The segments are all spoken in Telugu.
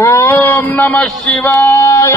ఓం నమ శివాయ.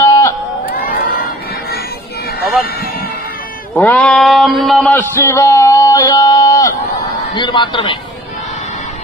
ఓం నమ శివాయ. మీరు మాత్రమే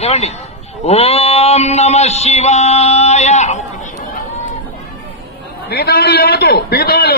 ఏమండి. ఓం నమ శివాయ. మిగతా వాళ్ళు లేవద్దు, మిగతా వాళ్ళు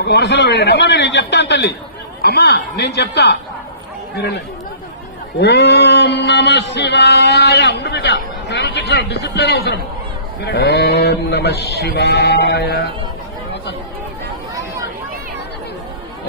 ఒక వరుసలో వేయండి. అమ్మా నేను చెప్తాను తల్లి, అమ్మా నేను చెప్తా. ఓం నమ శివాయ. ఉండు బిడ్డ, క్రమశిక్షణ డిసిప్లిన్ అవసరం. ఓం నమ శివాయ.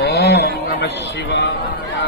ఓం నమ శివాయ.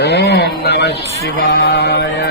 ఓం నమ శివాయ.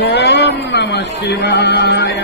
ఓం నమ శివాయ.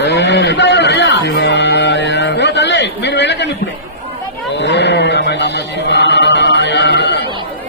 ఓం నమ శివాయ. ఓ తల్లి మీరు వెళ్ళకండి ఇప్పుడు. ఓం నమ శివాయ.